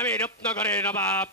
আমি রূপনগরের নবাব,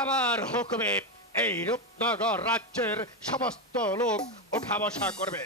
আমার হুকুমে এই রূপনগর রাজ্যের সমস্ত লোক ওঠা বসা করবে।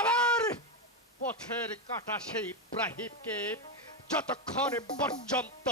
আমার পথের কাটা সেই ইব্রাহিমকে যতক্ষণ পর্যন্ত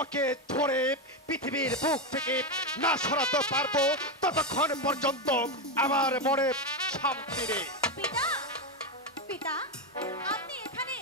ওকে ধরে পৃথিবীর বুক থেকে না সরাতে পারবো, ততক্ষণ পর্যন্ত আমার মনে শান্তি নেই। পিতা, পিতা, আপনি এখানে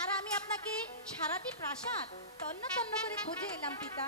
আর আমি আপনাকে সারাটি প্রাসাদ তন্ন তন্ন করে খুঁজে এলাম পিতা।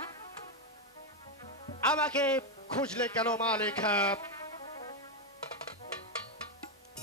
আমাকে খুঁজলে কেন মা লেখা?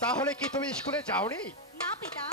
তাহলে কি তুমি স্কুলে যাওনি? না পিতা,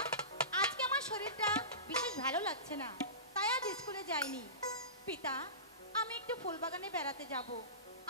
আজকে আমার শরীরটা বিশেষ ভালো লাগছে না, তাই আজ স্কুলে যাইনি। পিতা, আমি একটু ফুলবাগানে বেড়াতে যাব,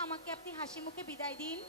আমাকে আপনি হাসি মুখে বিদায় দিন।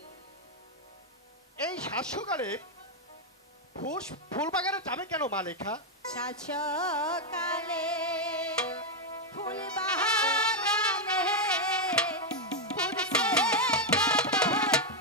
এই শাসককালে ফুল বাগানে যাবে কেন মা লেখা? শাসককালে ফুলবাগানে ফুটছে কত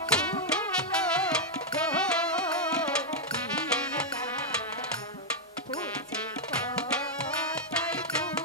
ফুল গো, ফুটছে কতই ফুল।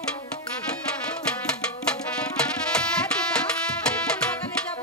হ্যাঁ পিতা, আমি ফুলবাগানে যাব।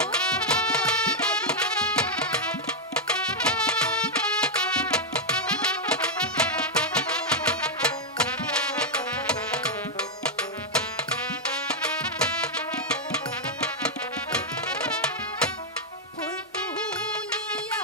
ফুল তুলিয়া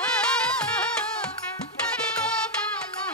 গাঁথিব মালা,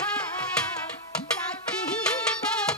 রাখিব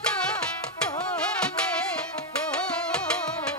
যতনে গো, পিতা,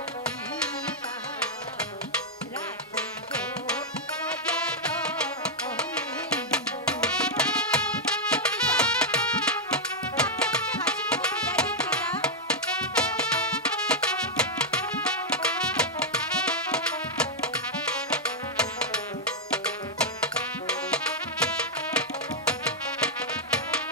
রাখিব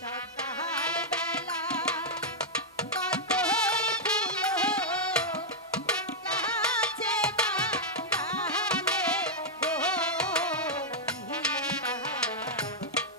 সকাল বেলা কত ফুল গাছে বাগানে গো,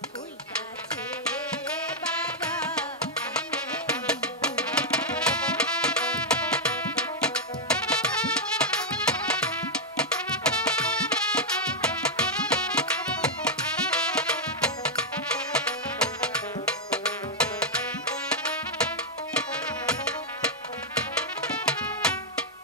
ফুল গাছে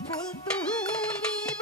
ফুল তুলিব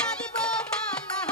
গাঁথিব মালা,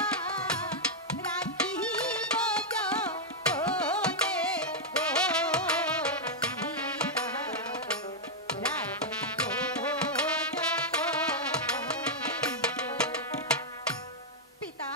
রাখিব যতনে গো, পিতা, রাখিব যতনে। পিতা,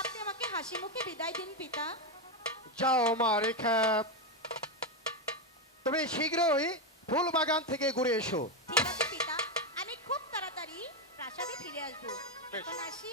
আপনি আমাকে হাসি মুখে বিদায় দিন পিতা। যাও মা রেখা, তুমি শীঘ্রই ফুল বাগান থেকে ঘুরে এসো। ঠিক আছে পিতা, আমি খুব তাড়াতাড়ি প্রাসাদে ফিরে আসবো। বেশ। এখন আসি।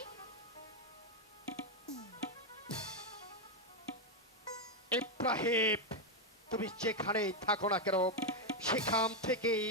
ইব্রাহিম, তুমি যেখানেই থাকো না কেন, সেখান থেকেই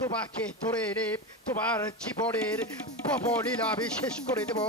তোমাকে ধরে এনে তোমার জীবনের ববলীলা আমি শেষ করে দেব।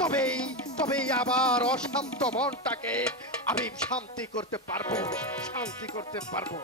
তবেই তবেই আবার অশান্ত মনটাকে আমি শান্তি করতে পারবো, শান্তি করতে পারবো।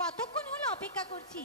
কতক্ষণ হলো অপেক্ষা করছি,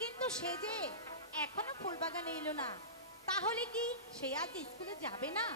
কিন্তু সে যে এখনো ফুলবাগানে এলো না। তাহলে কি সে আজ স্কুলে যাবে না?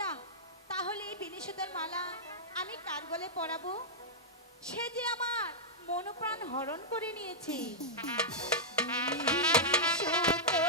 না, তাহলে এই বিনিশুদার মালা আমি কার গলে পরাবো? সে যে আমার মনোপ্রাণ হরণ করে নিয়েছে। বিনিশুদার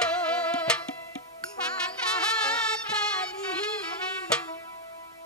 মালাখানি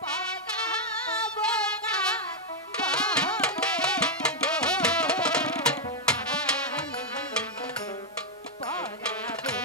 পরাবো কার গলে গো, আমি পরাবো কার গলে গো।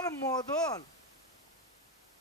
শালার মদন,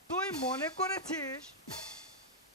তুই মনে করেছিস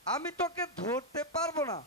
আমি তোকে ধরতে পারবো না?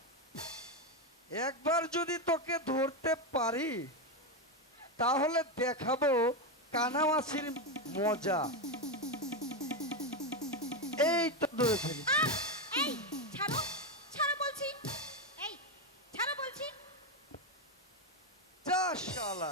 একবার যদি তোকে ধরতে পারি তাহলে দেখাবো কানামাছির মজা। এই তো ধরে ফেলি। আহ! এই ছাড়ো, ছাড়ো বলছি। এই ছাড়ো বলছি। যা শালা,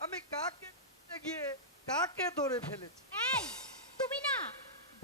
আমি কাকে ধরতে গিয়ে কাকে ধরে ফেলেছি। এই তুমি না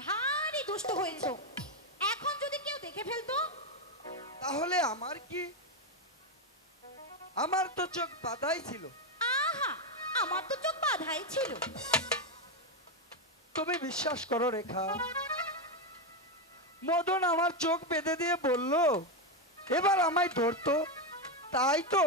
ভারী দুষ্ট হয়েছো। এখন যদি কেউ দেখে ফেলতো? তাহলে আমার কি? আমার তো চোখ বাঁধাই ছিল। আহা, আমার তো চোখ বাঁধাই ছিল। তুমি বিশ্বাস করো রেখা, মদন আমার চোখ বেঁধে দিয়ে বলল এবার আমায় ধরতো, তাই তো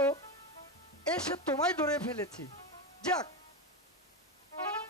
এসে তোমায় ধরে ফেলেছি। যাক,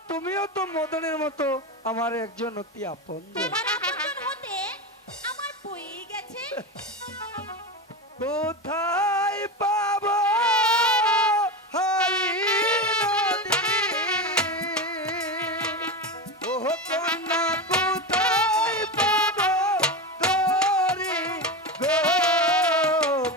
তুমিও তো মদনের মতো আমার একজন অতি আপন। তোমার আপনজন হতে আমার বয়ে গেছে। কোথায় পাবো হরি নদী, ও কন্যা কোথায় পাবো ধরি গো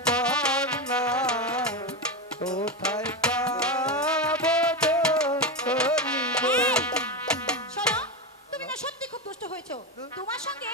কন্যা, কোথায় পাবো ধরি গো। শোনো, তুমি না সত্যি খুব দুষ্ট হয়েছো। তোমার সঙ্গে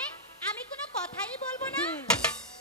আমি কোনো কথাই বলবো না।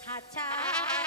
হাত ছাড়ো, হাত।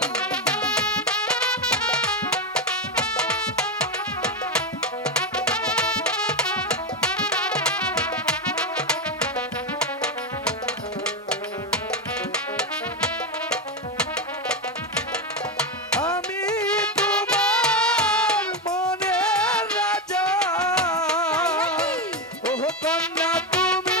কন্যা তুমি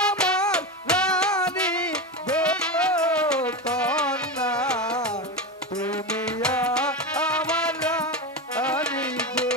আমার রানী গো কন্যা তুমি আমার রানী গো।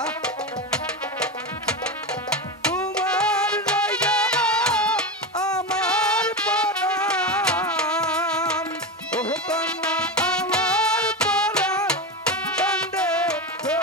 আহ, তোমার রইয়া আমার পরাণ, ও কন্যা আমার পরাণ কান্দে গো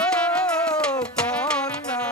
কন্যা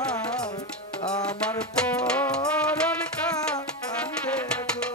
আমার পরাণ কান্দে গো।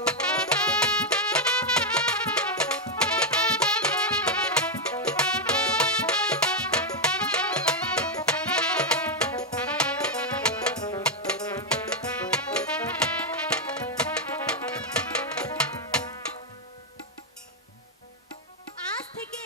আজ থেকে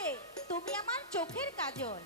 তুমি আমার চোখের কাজল।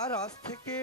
আর আজ থেকে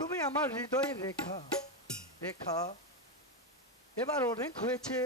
তুমি আমার হৃদয়ের রেখা রেখা। এবার অনেক হয়েছে,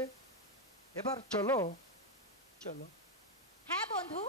এবার চলো চলো। হ্যাঁ বন্ধু,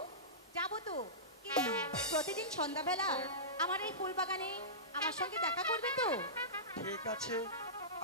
যাবো তো, কিন্তু প্রতিদিন সন্ধ্যাবেলা আমার এই ফুল বাগানে আমার সঙ্গে দেখা করবে তো? ঠিক আছে,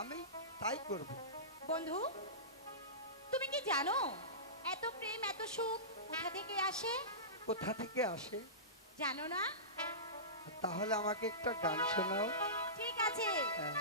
আমি তাই করব। বন্ধু, তুমি কি জানো এত প্রেম এত সুখ কোথা থেকে আসে? কোথা থেকে আসে? জানো না? তাহলে আমাকে একটা গান শোনাও। ঠিক আছে, হ্যাঁ,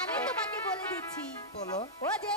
আমি তোমাকে বলে দিচ্ছি। বলো। ও যে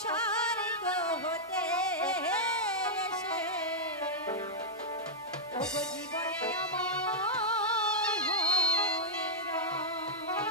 স্বর্গ হতে এসে ওগো জীবনে আমার হয়ে রয়।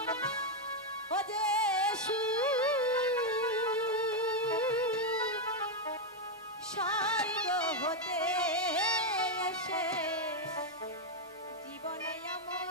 ও যে স্বর্গ হতে এসে জীবনে আমার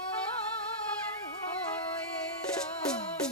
হয়ে রয়।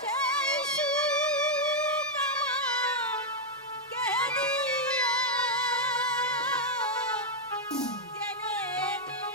সেই সুখ আমাকে দিও, জেনে নিও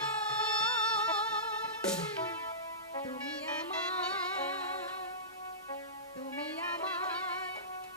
তুমি আমার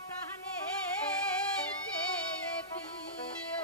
প্রাণের চেয়ে প্রিয়,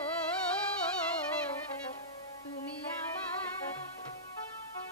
তুমি আমার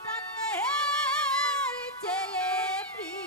প্রাণের চেয়ে প্রিয়।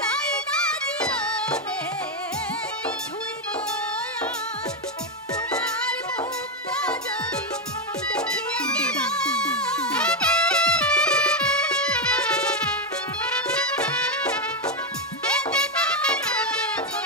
চাই না জীবনে কিছুই গো আর, তোমার মুখটা যদি দেখি একবার। এতে তোমার হয়েছে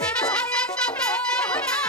হৃদয়ে কত না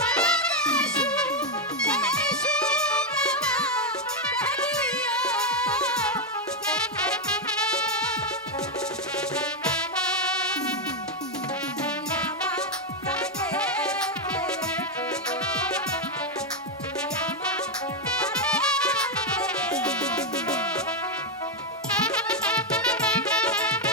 ভালোবেসে সুখ, সেই সুখ আমাকে দিও।